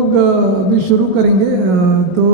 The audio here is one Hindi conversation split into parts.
लोग अभी शुरू करेंगे। तो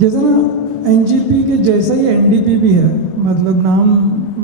जैसे ना एनजीपी के जैसा ही एनडीपी भी है, मतलब नाम,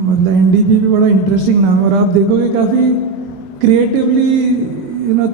मतलब एनडीपी भी बड़ा इंटरेस्टिंग नाम है। और आप देखोगे काफ़ी क्रिएटिवली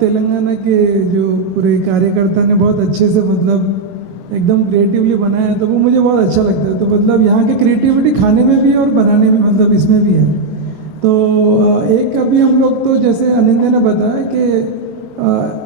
तेलंगाना के जो पूरे कार्यकर्ता ने बहुत अच्छे से मतलब एकदम क्रिएटिवली बनाया है, तो वो मुझे बहुत अच्छा लगता है। तो मतलब यहाँ की क्रिएटिविटी खाने में भी है और बनाने में, मतलब इसमें भी है। तो एक अभी हम लोग तो जैसे अनिंदे ने बताया कि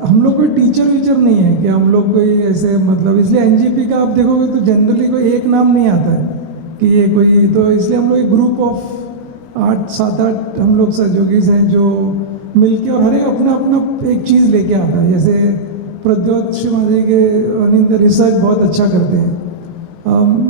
हम लोग कोई टीचर वीचर नहीं है कि हम लोग कोई ऐसे, मतलब इसलिए एनजीपी का आप देखोगे तो जनरली कोई एक नाम नहीं आता है कि ये कोई, तो इसलिए हम लोग एक ग्रुप ऑफ 8 7 8 हम लोग सहयोगी हैं जो मिलके, और हर एक अपना अपना एक चीज़ लेके आता है। जैसे प्रद्योत शिवाजी के अनिंद रिसर्च बहुत अच्छा करते हैं।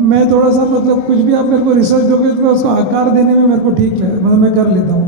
मैं थोड़ा सा मतलब कुछ भी आप मेरे को रिसर्च दोगे तो उसको आकार देने में मेरे को ठीक है, मतलब मैं कर लेता हूँ।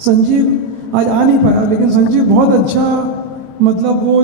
संजीव आज आ नहीं पाया, लेकिन संजीव बहुत अच्छा, मतलब वो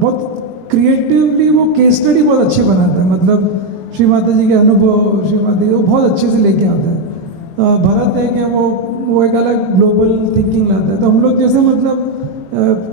बहुत क्रिएटिवली वो केस स्टडी बहुत अच्छी बनाता है। मतलब श्री माता जी के अनुभव, श्री माता जी वो बहुत अच्छे से लेके आता है। भरत है कि वो एक अलग ग्लोबल थिंकिंग लाता है। तो हम लोग जैसे मतलब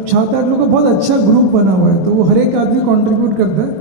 7 8 लोग का बहुत अच्छा ग्रुप बना हुआ है, तो वो हर एक आदमी कंट्रीब्यूट करता है।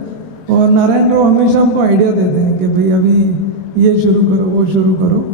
और नारायण राव हमेशा हमको आइडिया देते हैं कि भाई अभी ये शुरू करो, वो शुरू करो।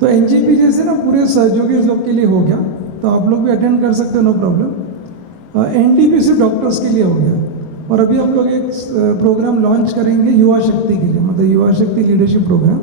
तो एनजीपी जैसे ना पूरे सहयोगी लोग के लिए हो गया, तो आप लोग भी अटेंड कर सकते हो, नो प्रॉब्लम। एनडीपी सिर्फ डॉक्टर्स के लिए हो गया। और अभी हम लोग एक प्रोग्राम लॉन्च करेंगे युवा शक्ति के लिए, मतलब युवा शक्ति लीडरशिप प्रोग्राम।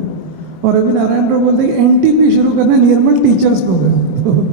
और अभी नारायण राव बोलते हैं कि एनटीपी शुरू करना है, निर्मल टीचर्स प्रोग्राम।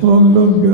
तो हम लोग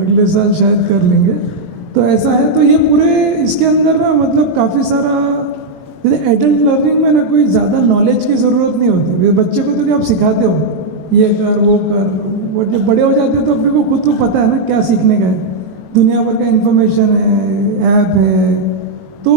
अगले साल शायद कर लेंगे। तो ऐसा है। तो ये पूरे इसके अंदर ना मतलब काफ़ी सारा, जैसे एडल्ट लर्निंग में ना कोई ज़्यादा नॉलेज की ज़रूरत नहीं होती। बच्चे को तो क्या आप सिखाते हो, ये कर वो कर, वो जब बड़े हो जाते हैं तो अपने को खुद को पता है ना क्या सीखने का है। दुनिया भर का इन्फॉर्मेशन है, ऐप है। तो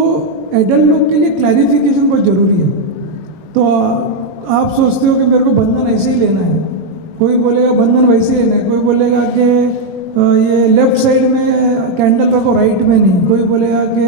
एडल्ट लोग के लिए क्लैरिफिकेशन बहुत ज़रूरी है। तो आप सोचते हो कि मेरे को बंधन ऐसे ही लेना है, कोई बोलेगा बंधन वैसे ही लेना है, कोई बोलेगा कि ये लेफ्ट साइड में कैंडल रखो, राइट में नहीं, कोई बोलेगा कि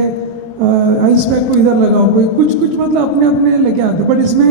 आइस पैक को इधर लगाओ, कोई कुछ कुछ मतलब अपने अपने लेके आते। बट इसमें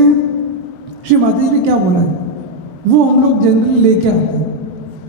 श्री माता जी ने क्या बोला है वो हम लोग जनरली लेके आते हैं।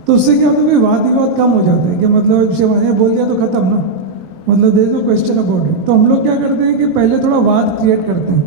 तो उससे क्या होता है कि वाद विवाद कम हो जाता है कि मतलब श्री माता जी ने बोल दिया तो खत्म ना, मतलब there is no question about it. तो हम लोग क्या करते हैं कि पहले थोड़ा वाद क्रिएट करते हैं,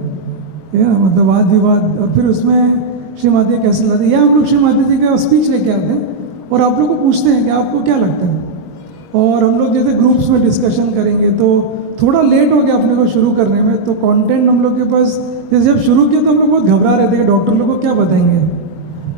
मतलब वाद विवाद, और फिर उसमें श्री माता जी कैसे लाते हैं, या हम लोग श्री माता जी का स्पीच लेके आते हैं और आप लोग को पूछते हैं कि आपको क्या लगता है। और हम लोग जैसे ग्रुप्स में डिस्कशन करेंगे। तो थोड़ा लेट हो गया अपने को शुरू करने में, तो कंटेंट हम लोग के पास, जैसे जब शुरू किया तो हम लोग बहुत घबरा रहे थे कि डॉक्टर लोग को क्या बताएंगे।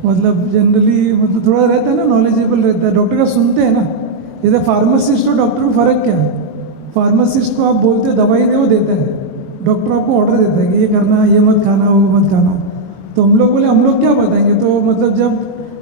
मतलब जनरली मतलब थोड़ा रहता है ना, नॉलेजेबल रहता है, डॉक्टर का सुनते हैं ना। जैसे फार्मासिस्ट और डॉक्टर में फ़र्क क्या है, फार्मासिस्ट को आप बोलते हो दवाई दे, वो देता है। डॉक्टर आपको ऑर्डर देता है कि ये करना, ये मत खाना, वो मत खाना। तो हम लोग बोले हम लोग क्या बताएंगे। तो मतलब जब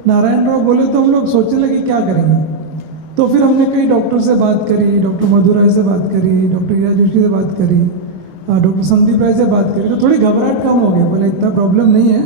नारायण राव बोले तो हम लोग सोचने लगे क्या करेंगे। तो फिर हमने कई डॉक्टर से बात करी, डॉक्टर मधु राय से बात करी, डॉक्टर ईरा जोशी से बात करी, डॉक्टर संदीप राय से बात करी। तो थोड़ी घबराहट कम हो गई, बोले इतना प्रॉब्लम नहीं है,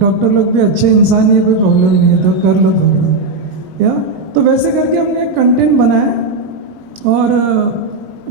डॉक्टर लोग भी अच्छे इंसान ही है, कोई प्रॉब्लम नहीं है, तो कर लो थोड़ा। या तो वैसे करके हमने कंटेंट बनाया। और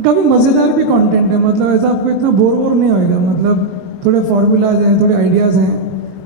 काफ़ी मज़ेदार भी कंटेंट है, मतलब ऐसा आपको इतना बोर वोर नहीं होएगा। मतलब थोड़े फॉर्मूलाज हैं, थोड़े आइडियाज़ हैं।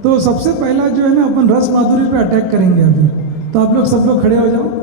तो सबसे पहला जो है ना, अपन रस माधुरी पे अटैक करेंगे अभी। तो आप लोग सब लोग खड़े हो जाओ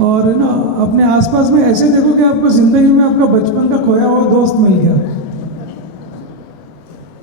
और ना अपने आसपास में ऐसे देखो कि आपको ज़िंदगी में आपका बचपन का खोया हुआ दोस्त मिल गया।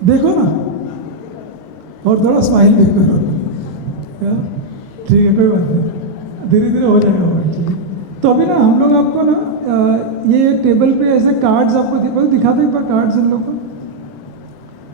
देखो ना, और थोड़ा स्माइल भी करो। ठीक है, कोई बात नहीं, धीरे धीरे हो जाएगा वो एक्चुअली। तो अभी ना हम लोग आपको ना ये टेबल पे ऐसे कार्ड्स आपको दिखा दो एक बार, कार्ड्स इन लोग को।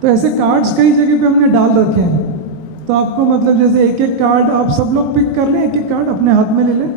तो ऐसे कार्ड्स कई जगह पे हमने डाल रखे हैं। तो आपको मतलब जैसे एक एक कार्ड आप सब लोग पिक कर लें, एक एक कार्ड अपने हाथ में ले लें।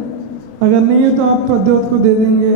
अगर नहीं है तो आप प्रद्योत को दे देंगे।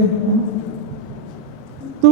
तो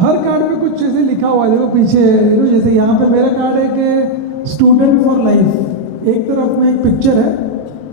हर कार्ड पे कुछ जैसे लिखा हुआ है, देखो पीछे, जैसे यहाँ पे मेरा कार्ड है कि स्टूडेंट फॉर लाइफ। एक तरफ में एक पिक्चर है,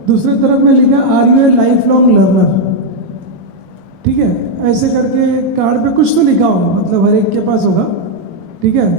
दूसरी तरफ में लिखा are you a life long learner. ठीक है, ऐसे करके कार्ड पे कुछ तो लिखा होगा, मतलब हर एक के पास होगा। ठीक है,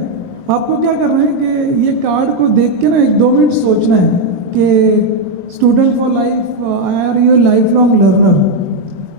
आपको क्या करना है कि ये कार्ड को देख के ना 1 2 मिनट सोचना है कि student for life, are you a life long learner.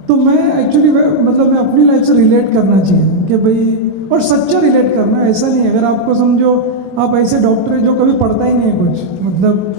तो मैं एक्चुअली मतलब मैं अपनी लाइफ से रिलेट करना चाहिए कि भाई, और सच्चा रिलेट करना, ऐसा नहीं। अगर आपको समझो आप ऐसे डॉक्टर है जो कभी पढ़ता ही नहीं है कुछ, मतलब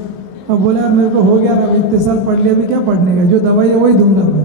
अब बोले यार मेरे को हो गया ना, इतने साल पढ़ लिया, अभी क्या पढ़ने का, जो दवाई है वही दूंगा मैं।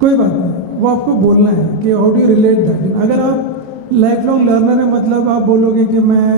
कोई बात नहीं, वो आपको बोलना है कि how do you relate that. अगर आप लाइफ लॉन्ग लर्नर है, मतलब आप बोलोगे कि मैं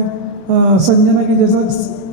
संजना के जैसा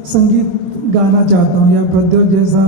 संगीत गाना चाहता हूँ, या प्रद्योत जैसा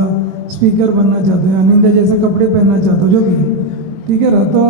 स्पीकर बनना चाहता हूँ, या अनिंदा जैसा कपड़े पहनना चाहता हूँ, जो भी है, ठीक है ना, तो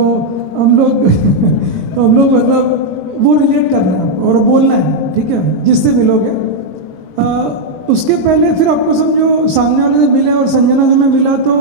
हम लोग तो हम लोग मतलब वो रिलेट करना है आपको और बोलना है, ठीक है, जिससे मिलोगे। उसके पहले फिर आपको समझो सामने वाले से मिले और संजना से मैं मिला, तो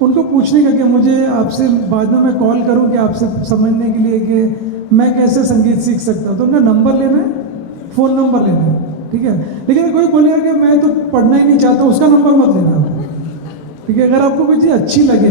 उनको पूछने का कि मुझे आपसे बाद में मैं कॉल करूं कि आपसे समझने के लिए कि मैं कैसे संगीत सीख सकता हूं, तो उनका नंबर लेना है, फ़ोन नंबर लेना है, ठीक है। लेकिन कोई बोलेगा कि मैं तो पढ़ना ही नहीं चाहता, उसका नंबर मत लेना आप, ठीक है। अगर आपको कोई चीज़ अच्छी लगे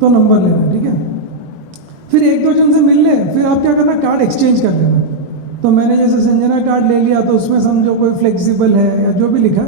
तो नंबर लेना, ठीक है। फिर एक दो जन से मिल ले, फिर आप क्या करना, कार्ड एक्सचेंज कर लेना। तो मैंने जैसे संजना कार्ड ले लिया, तो उसमें समझो कोई फ्लेक्सिबल है या जो भी लिखा,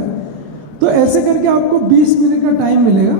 तो ऐसे करके आपको 20 मिनट का टाइम मिलेगा।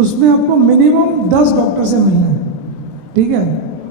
उसमें आपको मिनिमम 10 डॉक्टर से मिलना है, ठीक है।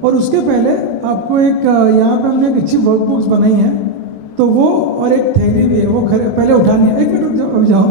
और उसके पहले आपको एक यहाँ पे हमने एक अच्छी वर्कबुक्स बनाई है, तो वो और एक थैली भी है, वो पहले उठानी है। एक मिनट रुक जाओ, अभी जाओ,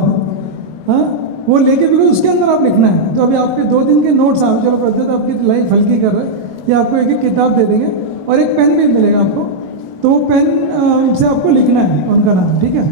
हाँ, वो लेके, बिल्कुल उसके अंदर आप लिखना है। तो अभी आपके 2 दिन के नोट्स आप चलो प्रद्योत आपकी लाइफ हल्की कर रहे हैं, या आपको एक एक किताब दे देंगे और एक पेन भी मिलेगा आपको, तो वो पेन से आपको लिखना है उनका नाम, ठीक है।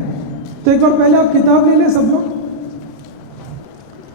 तो एक बार पहले आप किताब ले लें सब लोग,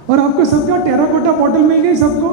और आपको सबका टेराकोटा बॉटल मिल गई सबको।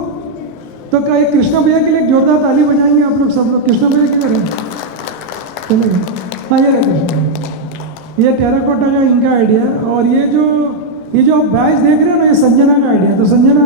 तो क्या एक कृष्णा भैया के लिए एक जोरदार ताली बजाएंगे आप लोग सब लोग। कृष्णा भैया क्या करें, चलेगा, हाँ ये कृष्णा, ये टेराकोटा का इनका आइडिया है। और ये जो आप बैच देख रहे हो ना, ये संजना का आइडिया है। तो संजना,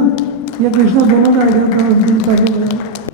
ये कृष्णा दोनों का आइडिया था,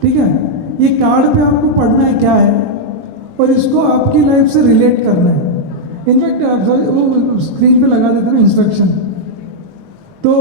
ठीक है। ये कार्ड पे आपको पढ़ना है क्या है, और इसको आपकी लाइफ से रिलेट करना है। इनफैक्ट वो स्क्रीन पे लगा देते ना इंस्ट्रक्शन। तो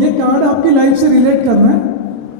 ये कार्ड आपकी लाइफ से रिलेट करना है,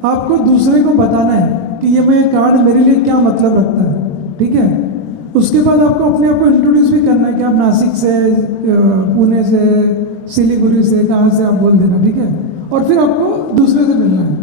आपको दूसरे को बताना है कि ये मैं कार्ड मेरे लिए क्या मतलब रखता है, ठीक है। उसके बाद आपको अपने आप को इंट्रोड्यूस भी करना है कि आप नासिक से, पुणे से, सिलीगुड़ी से, कहाँ से आप बोल देना, ठीक है। और फिर आपको दूसरे से मिलना है।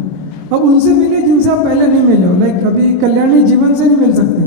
अब उनसे मिले जिनसे आप पहले नहीं मिले हो, लाइक अभी कल्याणी जीवन से नहीं मिल सकते,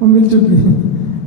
वो मिल चुकी है,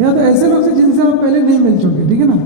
या तो ऐसे लोग से जिनसे आप पहले नहीं मिल चुके, ठीक है ना।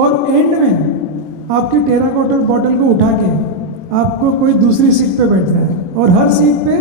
और एंड में आपकी टेराकोटा बॉटल को उठा के आपको कोई दूसरी सीट पे बैठना है, और हर सीट पे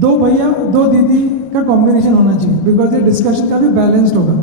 2 भैया 2 दीदी का कॉम्बिनेशन होना चाहिए, बिकॉज ये डिस्कशन का भी बैलेंस्ड होगा,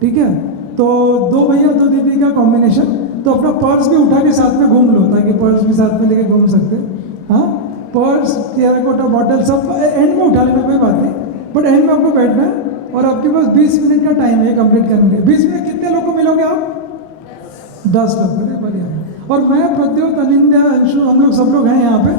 ठीक है। तो 2 भैया 2 दीदी का कॉम्बिनेशन। तो अपना पर्स भी उठा के साथ में घूम लो, ताकि पर्स भी साथ में लेके घूम सकते, हाँ। पर्स, टेराकोटा बॉटल सब एंड में उठा लेना, कोई बात नहीं, बट एंड में आपको बैठना है। और आपके पास 20 मिनट का टाइम है कंप्लीट करने के। 20 मिनट कितने लोग को मिलोगे आप? 10 लोग, बढ़िया। और मैं, प्रद्योत, अनिंदा, अंशु, हम लोग सब लोग हैं यहाँ पे।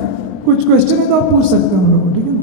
कुछ क्वेश्चन है तो आप पूछ सकते हैं हम लोग को, ठीक है ना।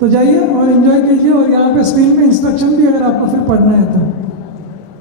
तो जाइए और एंजॉय कीजिए, और यहाँ पे स्क्रीन में इंस्ट्रक्शन भी अगर आपको फिर पढ़ना है तो,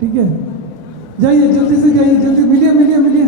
ठीक है। जाइए, जल्दी से जाइए, जल्दी मिलिए मिलिए मिलिए।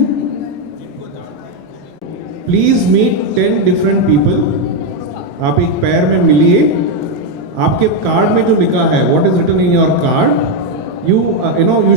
Please meet 10 different people. आप एक पैर में मिलिए। आपके कार्ड में जो लिखा है, what is written in your card, you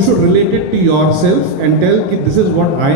should relate it to yourself and tell कि this is what I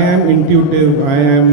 am intuitive, I am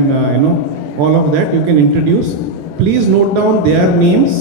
all of that you can introduce. Please note down their names,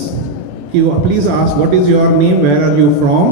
please ask what is your name, where are you from,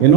and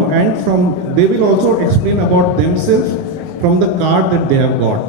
they will also explain about themselves from the card that they have got,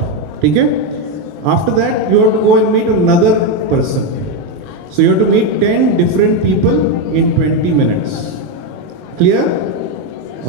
ठीक है। After that you have to go and meet another person, so you have to meet 10 different people in 20 minutes. Clear?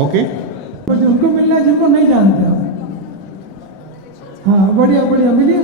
Okay. उनको मिलना है जिनको नहीं जानते आप, हाँ, बढ़िया बढ़िया, मिलिए।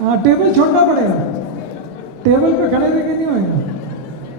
हाँ, टेबल छोड़ना पड़ेगा, टेबल पे खड़े रह के नहीं होगा,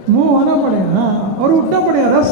मुंह होना पड़ेगा, हाँ, और उठना पड़ेगा। रस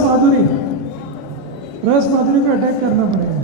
माधुरी पे अटैक करना पड़ेगा।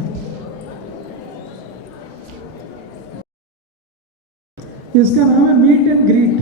इसका नाम है meet and greet.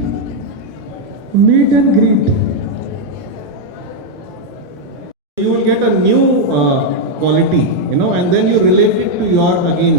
You will get a new quality, and then you relate it to your, again,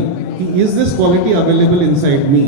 is this quality available inside me,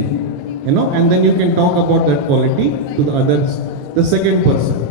and then you can talk about that quality to the others, the second person.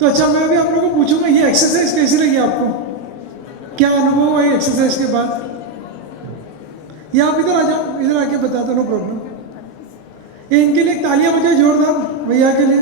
तो अच्छा, मैं भी आप लोगों को पूछूंगा, ये एक्सरसाइज कैसी लगी आपको? क्या अनुभव हुआ ये एक्सरसाइज के बाद? या आप इधर आ जाओ, इधर आके बता दो, नो प्रॉब्लम। ये इनके लिए एक तालियां बजाओ जोरदार भैया के लिए।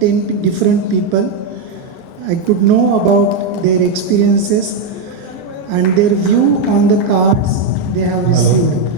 10 different people. I could know about their experiences and their view on the cards they have received.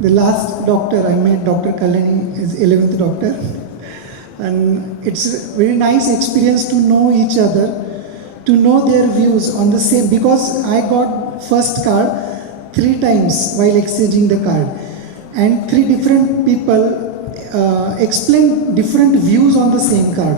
The last doctor I met, Dr. Kalani, is 11th doctor. And it's a very nice experience to know each other, to know their views on the same, because I got first card 3 times while exchanging the card. And 3 different people explain different views on the same card.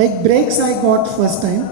Like breaks I got first time.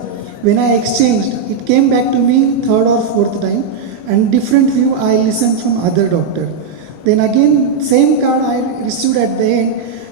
When I exchanged, it came back to me 3rd or 4th time, and different view I listened from other doctor. Then again same card I received at the end,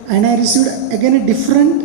and I received again a different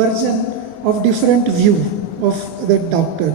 version of different view of the doctor.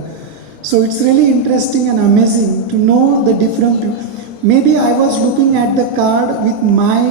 So it's really interesting and amazing to know the different view. Maybe I was looking at the card with my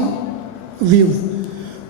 view,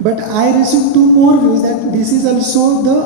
but I received 2 more views that this is also the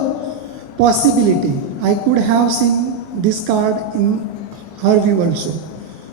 possibility. I could have seen this card in her view also.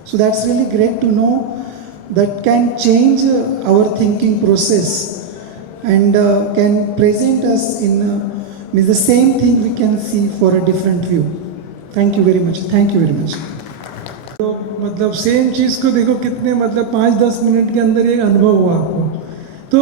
So that's really great to know, that can change our thinking process and can present us in means the same thing we can see for a different view. Thank you very much. Thank you very much. तो मतलब सेम चीज़ को देखो कितने मतलब 5-10 मिनट के अंदर ये अनुभव हुआ आपको। तो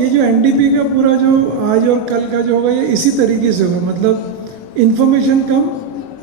ये जो एनडीपी का पूरा जो आज और कल का जो होगा ये इसी तरीके से होगा, मतलब इन्फॉर्मेशन कम,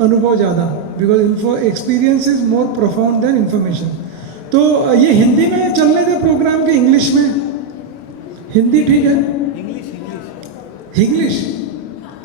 अनुभव ज़्यादा, because experience is more profound than information. तो ये हिंदी में चल रहे थे प्रोग्राम के इंग्लिश में? हिंदी ठीक है? इंग्लिश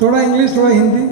थोड़ा इंग्लिश थोड़ा हिंदी,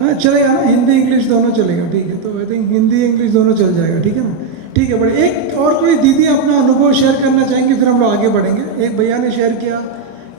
हाँ चलेगा ना, हिंदी इंग्लिश दोनों चलेगा, ठीक है। तो आई थिंक हिंदी इंग्लिश दोनों चल जाएगा, ठीक है ना? ठीक है, बड़े एक और कोई दीदी अपना अनुभव शेयर करना चाहेंगे, फिर हम लोग आगे बढ़ेंगे। एक भैया ने शेयर किया,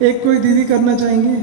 एक कोई दीदी करना चाहेंगे?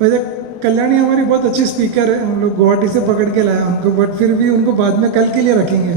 वैसे कल्याणी हमारी बहुत अच्छी स्पीकर है, हम लोग गुवाहाटी से पकड़ के लाया उनको, बट फिर भी उनको बाद में कल के लिए रखेंगे।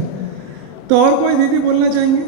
तो और कोई दीदी बोलना चाहेंगे?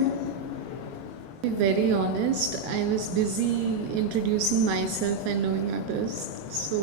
To be very honest, I was busy introducing myself and knowing others, so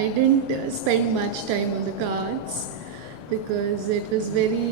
I didn't spend much time on the cards because it was very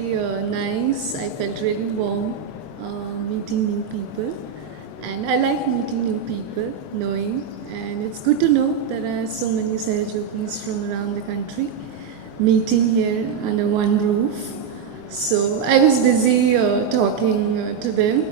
nice. I felt really warm meeting new people, and I like meeting new people, knowing, and it's good to know there are so many Sahajogis from around the country meeting here under one roof. So I was busy talking to them.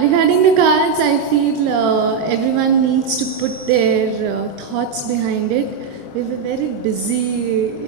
Regarding the cards, I feel everyone needs to put their thoughts behind it. We were very busy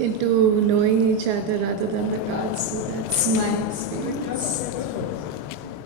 into knowing each other rather than the cards. So that's my experience.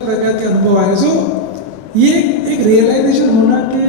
के अनुभव आए। सो ये एक रियलाइजेशन होना कि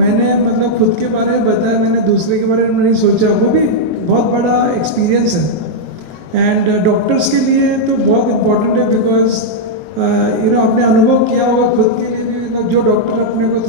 मैंने मतलब खुद के बारे में बताया, मैंने दूसरे के बारे में नहीं सोचा, वो भी बहुत बड़ा एक्सपीरियंस है। एंड डॉक्टर्स के लिए तो बहुत इम्पोर्टेंट है, बिकॉज आपने अनुभव किया होगा खुद के लिए भी, मतलब जो डॉक्टर अपने को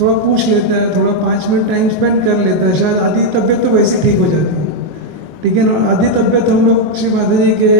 थोड़ा पूछ लेता है, थोड़ा 5 मिनट टाइम स्पेंड कर लेता है, शायद आधी तबीयत तो वैसे ठीक हो जाती है, ठीक है ना? आधी तबीयत हम लोग श्री माता जी के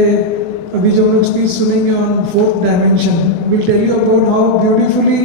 अभी जो हम लोग स्पीच सुनेंगे on 4th dimension, will tell you about how beautifully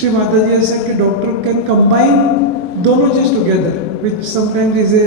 Shri Mata ji से कि डॉक्टर कैन कंबाइन दोनों चीज़ together, which sometimes is a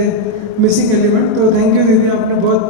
missing element. तो थैंक यू दीदी, आपने बहुत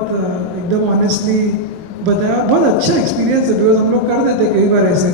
एकदम ऑनेस्टली बताया, बहुत अच्छा एक्सपीरियंस है, बिकॉज हम लोग कर देते कई बार ऐसे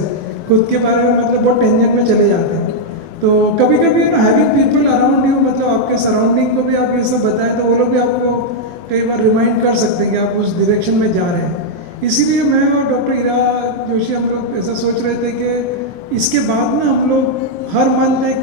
खुद के बारे में मतलब बहुत टेंशन में चले जाते हैं। तो कभी कभी हैविंग पीपल अराउंड यू, मतलब आपके सराउंडिंग को भी आप ये सब बताएं तो वो लोग भी आपको कई बार रिमाइंड कर सकते हैं कि आप उस डायरेक्शन में जा रहे हैं। इसीलिए मैं और डॉक्टर ईरा जोशी हम लोग ऐसा सोच रहे थे कि इसके बाद ना हम लोग हर मंथ एक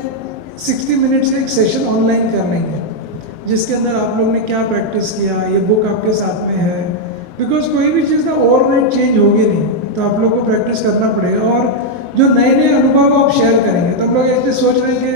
60 मिनट से एक सेशन ऑनलाइन कर लेंगे, जिसके अंदर आप लोग ने क्या प्रैक्टिस किया, ये बुक आपके साथ में है, बिकॉज कोई भी चीज़ ना ओवरनाइट चेंज होगी नहीं, तो आप लोग को प्रैक्टिस करना पड़ेगा। और जो नए नए अनुभव आप शेयर करेंगे, तो हम लोग ऐसे सोच रहे हैं कि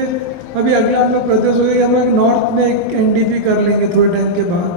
अभी अगला हम लोग प्रदेश हो गए, हम लोग नॉर्थ में एक एनडीपी कर लेंगे थोड़े टाइम के बाद।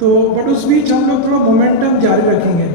तो बट उस बीच हम लोग थोड़ा मोमेंटम जारी रखेंगे,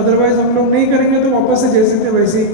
अदरवाइज हम लोग नहीं करेंगे तो वापस से जैसे थे वैसे ही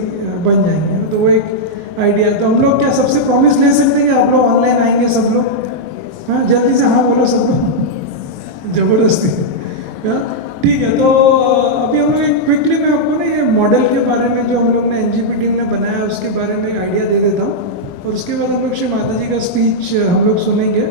बन जाएंगे। तो वो एक आइडिया। तो हम लोग क्या सबसे प्रॉमिस ले सकते हैं कि आप लोग ऑनलाइन आएंगे सब लोग? हाँ जल्दी से हाँ बोलो सब लोग, ज़बरदस्ती। ठीक है, तो अभी हम लोग एक क्विकली मैं आपको ना ये मॉडल के बारे में जो हम लोग ने एनजीपी टीम ने बनाया उसके बारे में एक आइडिया दे देता हूँ, और उसके बाद हम लोग श्री माता जी का स्पीच हम लोग सुनेंगे।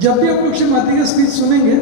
जब भी आप लोग श्री माता जी का स्पीच सुनेंगे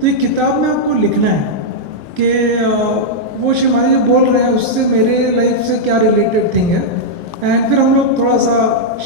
तो एक किताब में आपको लिखना है कि वो श्री माता जी बोल रहे हैं उससे मेरे लाइफ से क्या रिलेटेड थिंग है, एंड फिर हम लोग थोड़ा सा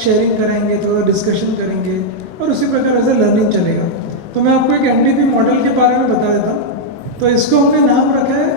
शेयरिंग करेंगे, थोड़ा डिस्कशन करेंगे और उसी प्रकार ऐसे लर्निंग चलेगा। तो मैं आपको एक एनडीपी मॉडल के बारे में बता देता हूँ। तो इसको हमने नाम रखा है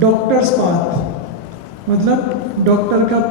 डॉक्टर्स पाथ, मतलब डॉक्टर का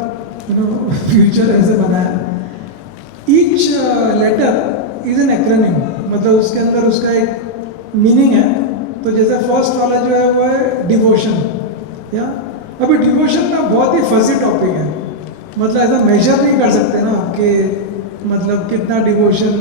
फ्यूचर ऐसे बनाया। Each letter is an acronym, मतलब उसके अंदर उसका एक मीनिंग है। तो जैसे फर्स्ट वाला जो है वो है डिवोशन, या अभी डिवोशन ना बहुत ही फजी टॉपिक है, मतलब ऐसा मेजर नहीं कर सकते ना कि मतलब कितना डिवोशन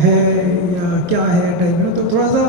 है या क्या है टाइप में, तो थोड़ा सा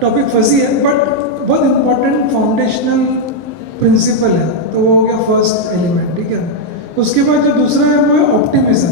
टॉपिक फजी है बट बहुत इंपॉर्टेंट फाउंडेशनल प्रिंसिपल है। तो वो हो गया फर्स्ट एलिमेंट, ठीक है। उसके बाद जो दूसरा है वो है ऑप्टिमिज्म,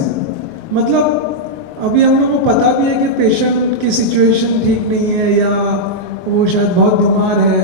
मतलब अभी हम लोग को पता भी है कि पेशेंट की सिचुएशन ठीक नहीं है या वो शायद बहुत बीमार है,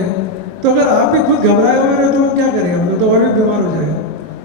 तो अगर आप ही खुद घबराए हुए रहे तो वो क्या करेगा, मतलब तो और भी बीमार हो जाएगा।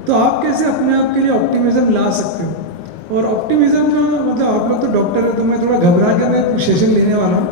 तो आप कैसे अपने आप के लिए ऑप्टिमिज्म ला सकते हो, और ऑप्टिमिज्म जो मतलब आप लोग तो डॉक्टर है तो मैं थोड़ा घबरा के मैं सेशन लेने वाला हूँ,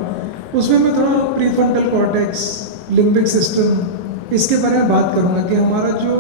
उसमें मैं थोड़ा प्रीफ्रंटल कॉर्टेक्स, लिम्बिक सिस्टम, इसके बारे में बात करूँगा कि हमारा जो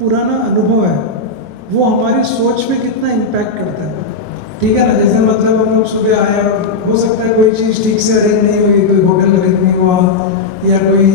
पुराना अनुभव है वो हमारी सोच पे कितना इम्पैक्ट करता है, ठीक है ना। जैसे मतलब हम लोग सुबह आए और हो सकता है कोई चीज़ ठीक से अरेंज नहीं हुई, कोई होटल अरेंज नहीं हुआ, या कोई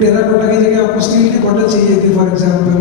टेराकोटा की जगह आपको स्टील की बॉटल चाहिए थी फॉर एग्जाम्पल,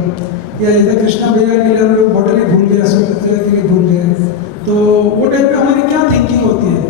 या जैसे कृष्णा भैया के लिए हम लोग बॉटल ही भूल गए, सुमित्रा के लिए भूल गए। तो वो टाइम पे हमारी क्या थिंकिंग होती है,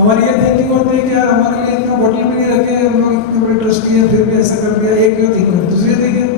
हमारी ये थिंकिंग होती है कि यार हमारे लिए इतना बॉटल भी नहीं रखे, हम लोग इतने बड़े ट्रस्टी हैं फिर भी ऐसा कर दिया, एक क्यों थिंकिंग होती है। दूसरी थिंकिंग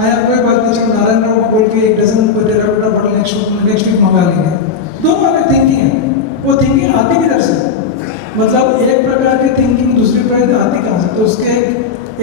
आया कोई बात नहीं, चलो नारायण राव को बोल के एक dozen terracotta bottle next week मंगा लेंगे, दोनों अलग थिंकिंग है। वो थिंकिंग आती किधर से, मतलब एक प्रकार की थिंकिंग दूसरी प्रकार आती कहाँ से। तो उसके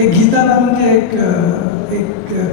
एक गीता नाम के एक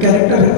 कैरेक्टर है,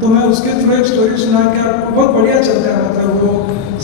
तो मैं उसके थ्रू एक स्टोरी सुना के आपको, बहुत बढ़िया चलता है, मतलब वो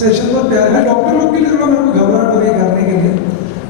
सेशन बहुत प्यारा है। डॉक्टर लोग के लिए थोड़ा मेरे को घबराहट हो रही है करने के लिए,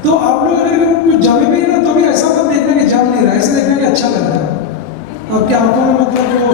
तो आप लोग अगर कुछ जमे भी ना तो भी ऐसा मत देखना कि जम नहीं रहा, ऐसे देखना कि अच्छा लग रहा है आपकी आंखों में, मतलब वो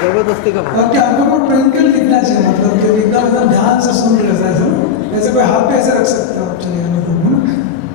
जबरदस्ती का आपकी आंखों को ट्विंकल दिखना चाहिए, मतलब कि एकदम ध्यान से सुन रहे हैं, ऐसे कोई हाथ पे ऐसे रख सकते हो आप, चलिए मतलब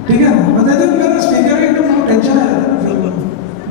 ठीक है ना। मतलब तो मेरा स्पीकर एकदम टेंशन आ जाता है, फिर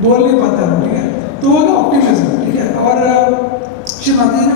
बोल नहीं पाता हूँ, ठीक है। तो वो ऑप्टिमिज्म, ठीक है। और श्री माता जी ने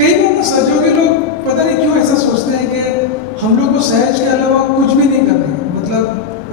कई बार तो सहयोगी लोग पता नहीं क्यों ऐसा सोचते हैं कि हम लोग को सहज के अलावा कुछ भी नहीं करने का, मतलब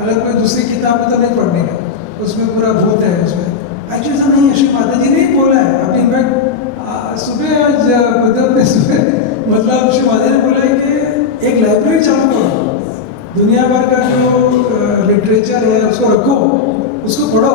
अलग कोई दूसरी किताब तो नहीं पढ़ने का, उसमें पूरा भूत है उसमें। एक्चुअली ऐसा नहीं है, श्री माता जी ने ही बोला है। अभी इनफैक्ट सुबह आज सुबह मतलब श्री माता जी ने बोला है कि एक लाइब्रेरी चालू करो, दुनिया भर का जो लिटरेचर है उसको रखो, उसको पढ़ो।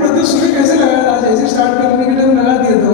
प्रत्युष सुबह कैसे लगा था, आज ऐसे स्टार्ट करने के टाइम लगा दिए तो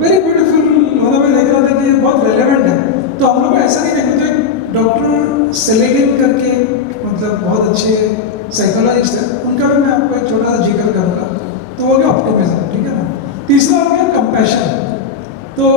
वेरी ब्यूटीफुल, मतलब मैं देख रहा था कि बहुत रेलेवेंट है। तो हम लोग ऐसा नहीं देखते, तो एक डॉक्टर सेलेगिन करके मतलब बहुत अच्छे साइकोलॉजिस्ट है, उनका भी मैं आपको एक छोटा सा जिक्र करूँगा। तो वो गया ऑप्टिमिज्म, ठीक है ना। तीसरा हो गया कंपैशन। तो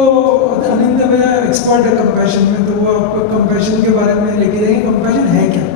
अनिंद भैया एक्सपर्ट है कंपैशन में, तो वो आपको कंपैशन के बारे में लेके जाएंगे, कंपैशन है क्या,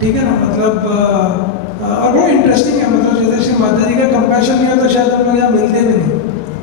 ठीक है ना। मतलब और बहुत इंटरेस्टिंग है, मतलब जैसे श्री माता जी का कंपैशन नहीं हो तो शायद हम लोग यहाँ मिलते भी नहीं।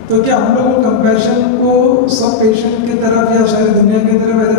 तो क्या हम लोग कंपैशन को सब पेशेंट की तरफ या शायद दुनिया की तरफ ऐसे,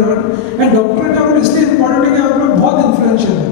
एंड डॉक्टर का रोल इसलिए इम्पोर्टेंट है कि आप लोग बहुत इन्फ्लुएंशियल है,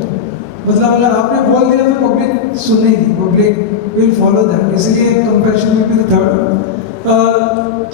मतलब अगर आपने बोल दिया तो पब्लिक सुनेगी, पब्लिक विल फॉलो दैट, इसलिए कंपैशन में भी थर्ड।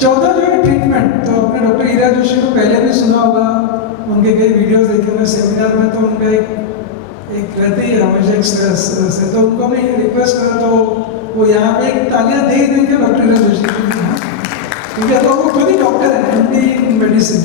चौथा जो है ट्रीटमेंट। तो अपने डॉक्टर ईरा जोशी को पहले भी सुना होगा, उनके कई वीडियोस देखे होंगे सेमिनार में, तो उनका एक रहती है हमेशा एक से, तो उनको हमने रिक्वेस्ट करा तो वो यहाँ पे एक तालियां दे ही देंगे डॉक्टर ईरा जोशी की, ठीक है। तो वो खुद ही डॉक्टर है, एमडी इन मेडिसिन।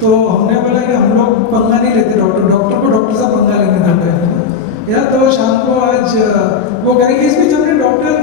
तो हमने बोला कि हम लोग पंगा नहीं लेते, डॉक्टर को डॉक्टर से पंगा लेने देता है यार। तो शाम को आज वो करेंगे। इस बीच हमने डॉक्टर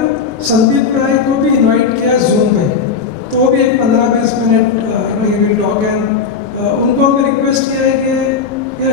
संदीप राय को भी इनवाइट किया जूम पे, तो वो भी एक 15-20 मिनट टॉक है। उनको हमने रिक्वेस्ट किया है कि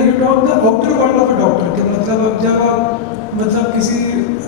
you talk the outer world of a doctor, कि मतलब अब जब आप मतलब किसी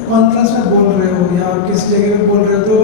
कॉन्फ्रेंस में बोल रहे हो या आप किसी जगह में बोल रहे हो तो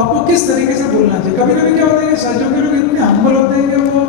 आपको किस तरीके से बोलना चाहिए। कभी कभी क्या होता है कि सर्जन के लोग इतने हम्बल होते हैं कि वो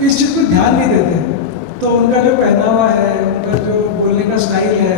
किस चीज़ को ध्यान नहीं देते, तो उनका जो पहनावा है, उनका जो बोलने का स्टाइल है,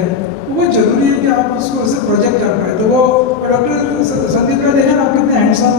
वो जरूरी है कि आप उसको ऐसे प्रोजेक्ट कर पाए। तो वो डॉक्टर संदीप राय देखा ना, आप कितने हैंडसम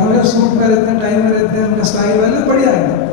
हमें सूट में रहते हैं, टाइम में रहते हैं, उनका स्टाइल वाले बढ़िया है।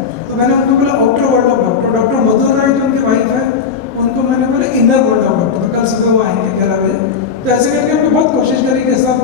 तो ऐसे करके हमने बहुत कोशिश करी कि सब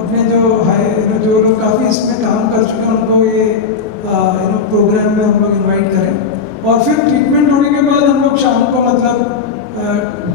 अपने जो लोग काफ़ी इसमें काम कर चुके हैं उनको ये प्रोग्राम में हम लोग इनवाइट करें। और फिर ट्रीटमेंट होने के बाद हम लोग शाम को मतलब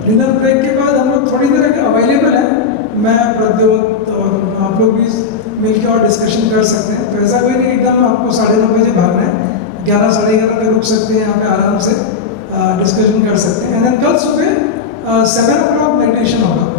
डिनर ब्रेक के बाद हम लोग थोड़ी देर अवेलेबल हैं, मैं प्रद्योत और आप लोग भी मिलकर और डिस्कशन कर सकते हैं। तो ऐसा कोई नहीं एकदम आपको 9:30 बजे भागना है, 11 साढ़े 11 तक रुक सकते हैं यहाँ पे आराम से डिस्कशन कर सकते हैं। एंड देन कल सुबह 7 o'clock मेडिटेशन होगा,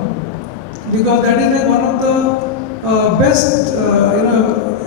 because that is one of the best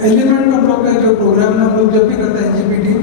element हम लोग का जो प्रोग्राम है, हम लोग जब भी करते हैं एनजीपी टीम,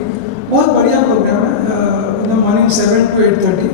बहुत बढ़िया प्रोग्राम है इन द मॉर्निंग 7 to 8:30।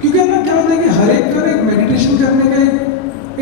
क्योंकि ना क्या होता है कि हर एक का एक मेडिटेशन करने का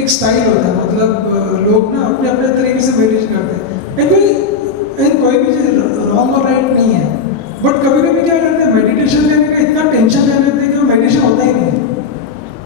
एक स्टाइल होता है, मतलब लोग ना अपने अपने तरीके से मेडिटेशन करते हैं। कोई भी चीज़ रॉन्ग और राइट नहीं है, बट कभी कभी क्या करते हैं मेडिटेशन लेने का इतना टेंशन ले लेते हैं कि वो मेडिटेशन होता ही नहीं है।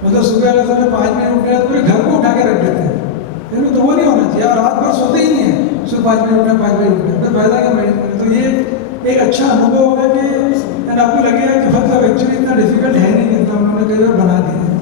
मतलब सुबह अगर समय 5 मिनट उठ गया तो पूरे घर को उठा के रख देते हैं, तो वो नहीं होना चाहिए। रात भर सोते ही नहीं है, सुबह 5 मिनट उठना 5 मिनट उठना, फिर फायदा क्या मेडिटेशन। तो ये एक अच्छा अनुभव होगा कि एंड आपको लगेगा कि मतलब एक्चुअली इतना डिफिकल्ट है नहीं, इतना उन्होंने कई बार बना दिया है।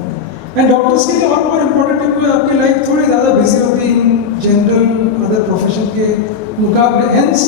एंड डॉक्टर्स के लिए और इम्पोर्टेंट है कि आपकी लाइफ थोड़ी ज़्यादा बिजी होती है इन जनरल अदर प्रोफेशन के मुकाबले, हेंस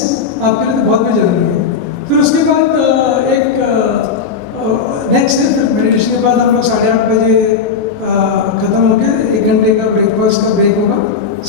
आपके लिए तो बहुत भी जरूरी है। फिर उसके बाद नेक्स्ट डे फिर मेडिटेशन के बाद हम लोग 8:30 बजे ख़त्म होकर 1 घंटे का ब्रेकफास्ट का ब्रेक होगा।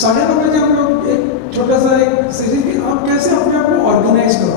9:30 बजे हम लोग एक छोटा सा एक सेशन कि आप कैसे अपने आप को ऑर्गेनाइज करो,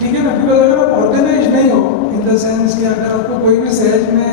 ठीक है ना। क्योंकि अगर आप ऑर्गेनाइज नहीं हो इन द सेंस कि अगर आपको कोई भी सहज में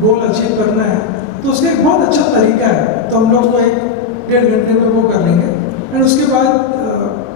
गोल अचीव करना है तो उसका एक बहुत अच्छा तरीका है। तो हम लोग को 1-1.5 घंटे में वो कर लेंगे। एंड उसके बाद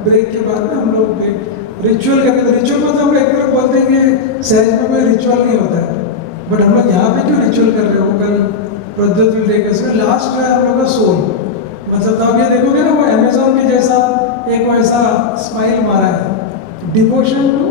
ब्रेक के बाद में हम लोग एक रिचुअल करेंगे। तो रिचुअल में तो हम एक तरफ बोलते हैं कि सहज में कोई रिचुअल नहीं होता है, बट हम लोग यहाँ पे जो रिचुअल कर रहे हो कल Pradyot will take us, last है हम लोग का सोल। मतलब तो आप ये देखोगे ना, वो अमेजोन के जैसा एक वैसा स्माइल मारा है, डिवोशन टू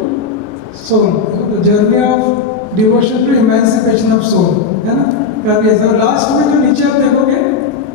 सोल, तो journey of devotion to emancipation of soul, है ना। काफी ऐसा लास्ट में जो नीचे आप देखोगे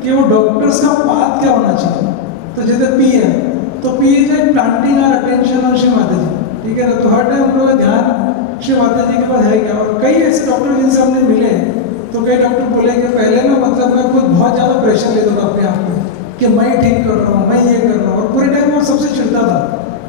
कि वो डॉक्टर्स का पाथ क्या होना चाहिए। तो जैसे पी है तो P is like planting our attention on Shri Mata ji, ठीक है ना। तो हर टाइम हम लोग का ध्यान श्री माता जी के पास है क्या। और कई ऐसे डॉक्टर जिनसे हमने मिले तो कई डॉक्टर बोले कि पहले ना मतलब मैं खुद बहुत ज़्यादा प्रेशर लेता था अपने आप में कि मैं ठीक कर रहा हूँ, मैं ये कर रहा हूँ, और पूरे टाइम वो सबसे चिढ़ता था।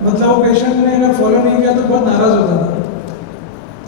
मतलब वो पेशेंट ने अगर फॉलो नहीं किया तो बहुत नाराज़ होता था।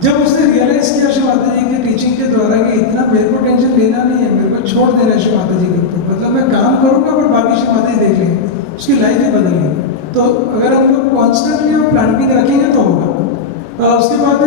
जब उसने रियलाइज़ किया श्री माता जी की टीचिंग के द्वारा कि इतना मेरे को टेंशन लेना नहीं है, मेरे को छोड़ देना है श्री माता जी के ऊपर, मतलब मैं काम करूँगा पर बाकी श्री माता जी देख लेंगे, उसकी लाइफ ही बदल गई। तो अगर हम लोग कॉन्स्टेंटली और प्लानिंग रखेंगे तो होगा। उसके बाद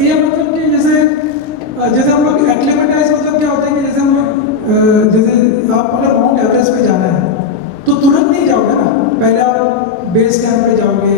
ये मतलब कि जैसे हम लोग एक्लेमेटाइज, मतलब क्या होता है कि जैसे हम लोग जैसे आप अगर माउंट एवरेस्ट पे जाना है तो तुरंत नहीं जाओगे ना, पहले आप बेस कैंप पे जाओगे,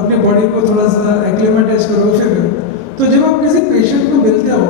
अपने बॉडी को थोड़ा सा एक्लेमेटाइज करोगे। फिर तो जब आप किसी पेशेंट को मिलते हो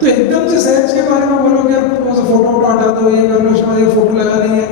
तो एकदम से सहज के बारे में बोलोगे फोटो हटा दो, ये कर लो, शायद फोटो लगा रही है,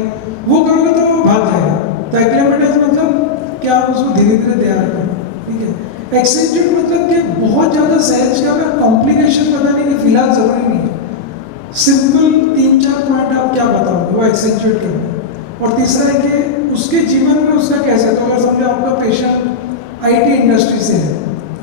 वो करोगे तो वो भाग जाएगा। तो एक्लेमेटाइज मतलब कि आप उसको धीरे धीरे तैयार करो, ठीक है। एक्सेंचुएट मतलब कि बहुत ज़्यादा सहज का अगर कॉम्प्लिकेशन बताने की फिलहाल ज़रूरी नहीं है, सिंपल 3-4 पॉइंट आप क्या बताओगे वो एक्सेंचुएट करो। और तीसरा है कि उसके जीवन में उसका कैसे, तो अगर समझो आपका पेशेंट आईटी इंडस्ट्री से है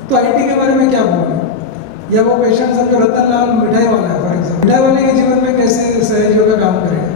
तो आईटी के बारे में क्या बोलोगे, या वो पेशेंट समझो रतन लाल मिठाई वाला है फॉर एग्जाम्पल, मिठाई वाले के जीवन में कैसे सहयोग का काम करेगा,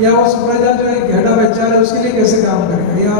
या वो सुप्रजा जो है हेड ऑफ एचआर है उसके लिए कैसे काम करेगा, या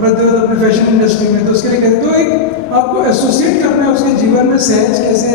प्रद्योत अपने फैशन इंडस्ट्री में तो उसके लिए कैसे। तो एक आपको एसोसिएट करना है उसके जीवन में सहज कैसे,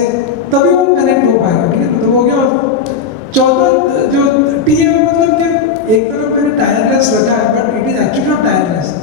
तभी वो कनेक्ट हो पाएगा, ठीक है। तो हो गया। और चौथा जो टी है मतलब कि एक तरफ मैंने टायरलेस रखा है, but it is actually not tireless,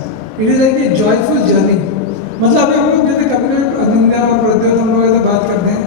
it is like a joyful journey. मतलब अभी हम लोग जैसे कभी अनिंदा और प्रद्योत हम लोग ऐसे बात करते हैं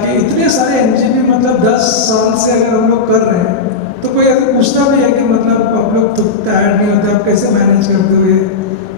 कि इतने सारे एनजीपी मतलब 10 साल से अगर हम लोग कर रहे हैं तो कोई ऐसे पूछता भी है कि मतलब आप लोग तो टायर्ड नहीं होते, आप कैसे मैनेज करते हुए।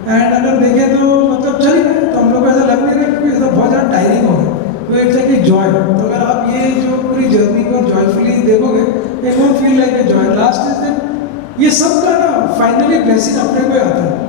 एंड अगर देखें तो मतलब चलिए तो हम लोग को ऐसा लग नहीं रहा क्योंकि ऐसा बहुत ज़्यादा टायरिंग हो गया, तो इट्स लाइक ए जॉय। तो अगर आप ये जो पूरी जर्नी को जॉयफुली देखोगे, it will feel like a joy. Last is that ये सब का ना फाइनली ब्लेसिंग अपने को आता है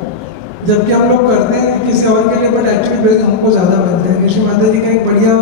जबकि हम लोग करते हैं किसी और के लिए, बट एक्चुअली ब्लेसिंग हमको ज़्यादा मिलते हैं। ऋषि माता जी का एक बढ़िया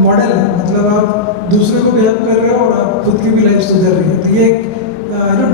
मॉडल है, मतलब आप दूसरे को भी हेल्प कर रहे हो और आप खुद की भी लाइफ सुधर रही है। तो ये एक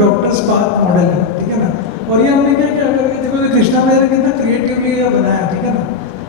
डॉक्टर्स पाथ मॉडल है, ठीक है ना। और ये हमने क्या क्या देखो तो कृष्णा मेहर ने कितना क्रिएटिवली ये बनाया, ठीक है ना।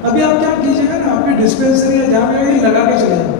अभी आप क्या कीजिएगा ना, आपकी डिस्पेंसरी है जहाँ पे लगा के चले जाओ,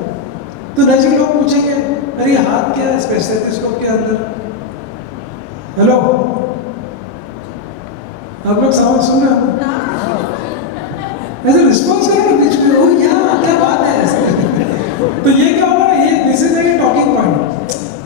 तो नजर लोग पूछेंगे अरे हाथ क्या है स्पेशलिस्ट के अंदर, हेलो, आप लोग साउंड सुन रहे हो? ऐसे रिस्पॉन्स करो ना बीच में, ओ यार क्या बात है ऐसे। तो ये क्या होगा ना, ये this is a talking point.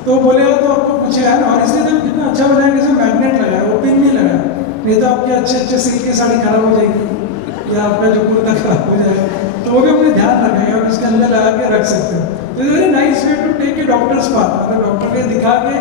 तो बोलेगा तो आपको पूछेगा ना, और इसलिए तो कितना अच्छा बनाया कि इसमें मैग्नेट लगा है, वो पिन नहीं लगा है। नहीं तो आपकी अच्छे अच्छे सिल्क की साड़ी खराब हो जाएगी या आपका जो कुर्ता खराब हो जाएगा, तो वो भी अपने ध्यान रखेंगे और इसके अंदर लगा के रख सकते हो। तो it's very nice way to take a doctor's path, मतलब डॉक्टर के दिखा के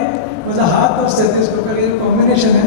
मतलब हाथ और स्टेथोस्कोप का जो कॉम्बिनेशन है,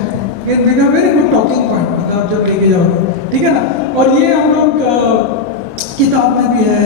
it become very good talking point, मतलब आप जब लेके जाओगे, ठीक है ना। और ये हम लोग किताब में भी है,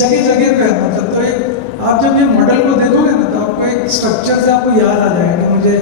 जगह जगह पे है, मतलब तो एक आप जब ये मॉडल को देखोगे ना तो आपको एक स्ट्रक्चर से आपको याद आ जाएगा कि मुझे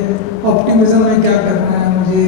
ऑप्टिमिज्म में क्या करना है, मुझे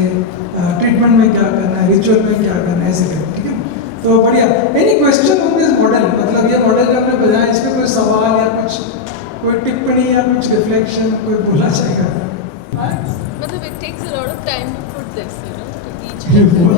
ट्रीटमेंट में क्या करना है, रिचुअल में क्या करना है, ऐसे करके, ठीक है। तो बढ़िया। Any question on this model, मतलब ये मॉडल जो हमने बनाया, इस पर कोई सवाल या कुछ, कोई टिप्पणी या कुछ रिफ्लेक्शन कोई बोलना चाहेगा? मतलब it takes a lot of time to put this, to each people.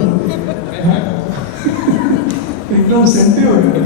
एकदम सेंटे हो गया।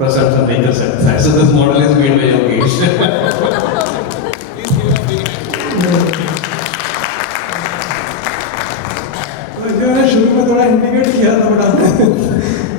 Prasad Chandrasekhar said. So this model is made by Yogesh. तो जो मैंने शुरू में थोड़ा इंडिकेट किया था बताते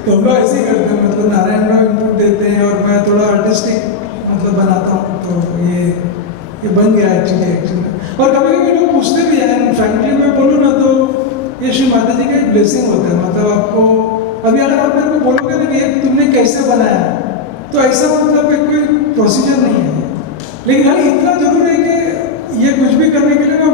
तो हम लोग ऐसे ही करते हैं, मतलब नारायण राव इनपुट देते हैं और मैं थोड़ा आर्टिस्टिक मतलब बनाता हूँ, तो ये बन गया एक्चुअली। और कभी कभी लोग पूछते भी हैं, फ्रैंकली मैं बोलूँ ना तो ये श्री माता जी का एक ब्लेसिंग होता है, मतलब आपको अभी अगर आप मेरे को बोलोगे ना कि ये तुमने कैसे बनाया, तो ऐसा मतलब एक कोई प्रोसीजर नहीं है, लेकिन हाँ इतना जरूर है कि ये कुछ भी करने के लिए ना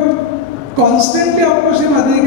कॉन्स्टेंटली आपको श्री माता जी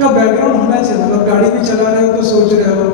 का बैकग्राउंड होना चाहिए, मतलब गाड़ी भी चला रहे हो तो सोच रहे हो,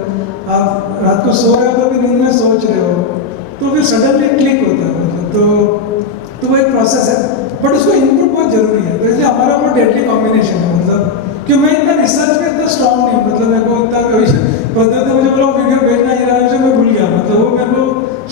आप रात को सो रहे हो तो भी नींद में सोच रहे हो, तो फिर सडनली क्लिक होता है, मतलब तो वो एक प्रोसेस है, बट उसको इनपुट बहुत जरूरी है। तो इसलिए हमारा वो डेडली कॉम्बिनेशन है, मतलब कि मैं इतना रिसर्च में इतना स्ट्रॉन्ग नहीं, मतलब मेरे को इतना पता था, मुझे बोला वीडियो भेजना ही रहा है, मैं भूल गया, मतलब वो मेरे को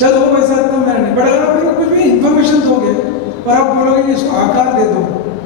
शायद वो वैसा इतना मैं नहीं, बट अगर आप मेरे को कुछ भी इन्फॉर्मेशन दोगे और आप बोलोगे कि इसको आकार दे दो,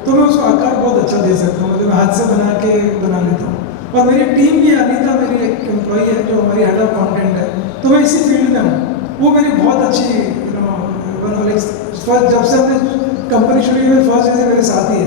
तो मैं उसको आकार बहुत अच्छा दे सकता हूँ, मतलब हाथ से बना लेता हूँ। और मेरी टीम भी, अनीता मेरी एक एम्प्लॉई है जो हमारी हेड ऑफ कंटेंट है, तो मैं इसी फील्ड में हूँ, वो मेरी बहुत अच्छी फर्स्ट जब से हमने कंपनी शुरू की, फर्स्ट जैसे मेरे साथी है,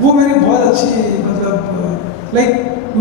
वो मेरी बहुत अच्छी, मतलब लाइक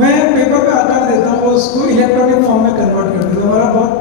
मैं पेपर पे आकार देता हूँ, वो उसको इलेक्ट्रॉनिक फॉर्म में कन्वर्ट कर देता हूँ, हमारा बहुत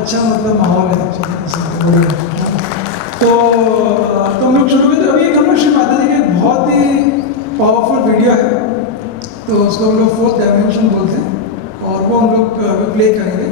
अच्छा मतलब माहौल है। तो हम लोग शुरू करते, अभी एक हम लोग श्री माता जी का बहुत ही पावरफुल वीडियो है, तो उसको हम लोग 4th डायमेंशन बोलते हैं, और वो हम लोग अभी प्ले करेंगे।